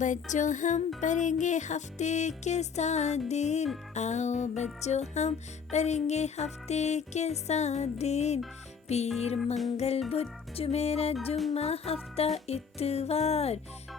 बच्चों हम पढ़ेंगे हफ्ते के 7 दिन। आओ बच्चों हम पढ़ेंगे हफ्ते के 7 दिन। पीर मंगल बुध जुमेरा जुम्मा हफ्ता इतवार।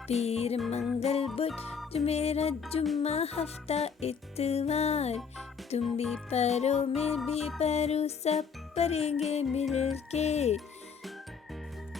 पीर मंगल बुध जुमेरा जुम्मा हफ्ता इतवार। तुम भी पढ़ो मैं भी पढ़ूं सब पढ़ेंगे मिलके।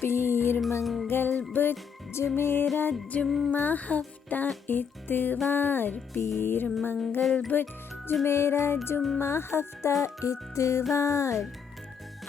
पीर मंगल बुध जुमेरा जुम्मा हफ्ता इतवार। पीर मंगल बुध जुमेरा जुम्मा हफ्ता इतवार।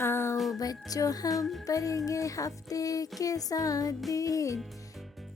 आओ बच्चों हम पढ़ेंगे हफ्ते के 7 दिन।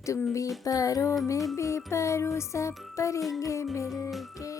तुम भी पढ़ो मैं भी पढ़ूं सब पढ़ेंगे मिलके।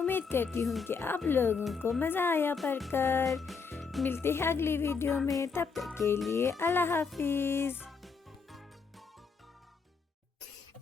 उम्मीद करती हूँ कि आप लोगों को मज़ा आया पढ़कर। मिलते हैं अगली वीडियो में, तब तक के लिए अल्लाह हाफिज़।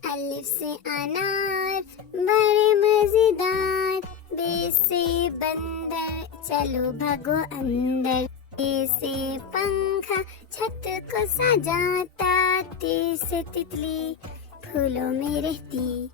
अलिफ से अनार बड़े मजेदार। बे से बंदर चलो भागो अंदर। ते से पंखा छत को सजाता। ते से तितली फूलों में रहती।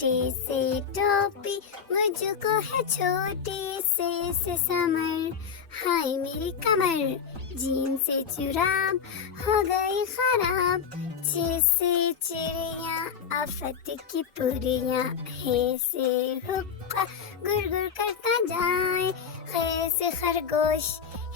टे से टोपी मुझको है छोटी। से समर हाय मेरी कमर। जीन से जुराब हो गई खराब। चे से चिड़िया आफत की पुरिया। हे से हुक्का गुरगुर करता जाए। खे से खरगोश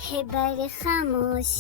है बड़े खामोश।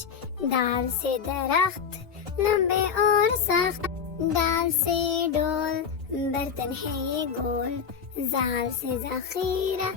दाल से दरख्त लंबे और सख्त। दाल से डोल बर्तन है ये गोल। जाल से जखीरा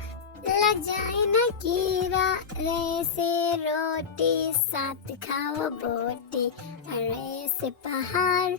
लग जाए न कीड़ा। रे से रोटी साथ खाओ बोटी। रे से पहाड़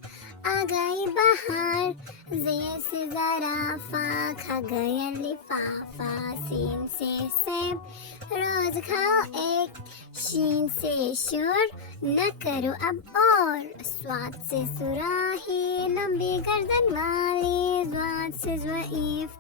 आ गई बहार। जे से जराफा खा गया लिफाफा। सीन से सेब रोज खाओ एक। शीन से शोर न करो अब और। स्वाद से सुराही लंबी गर्दन वाली। ज्वाद से ज़ईफ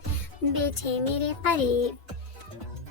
बैठे मेरे करीब।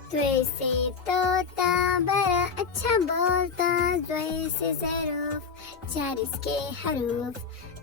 त्वे से तोता बड़ा अच्छा बोलता। ज़्वे से ज़रूफ 4 इसके हरूफ।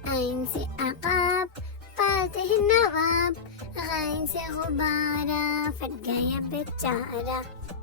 आइन से अक़ाब पालते हैं नवाब। गाइन से गुब्बारा फट गया बेचारा।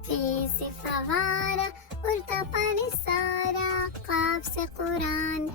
फे से फवारा उल्टा पानी सारा। काफ से कुरान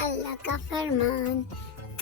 अल्लाह का फरमान।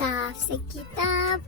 काफ से किताब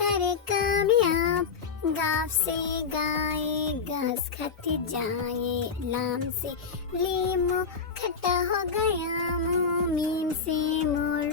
करे कामयाब। गाफ से गाय घास खाती जाए। लाम से लीमू खट्टा हो गया मुँह। मीम से मोर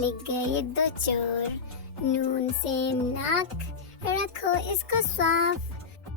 लिख गए 2 चोर। नून से नाक रखो इसको साफ।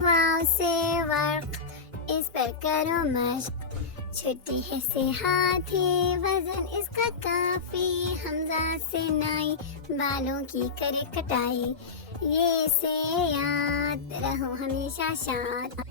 वाव से वर्क इस पर करो मश्क। छोटी है से हाथी वजन इसका काफी। हमजा से नाई बालों की करे कटाई। ये से याद रहो हमेशा शाद।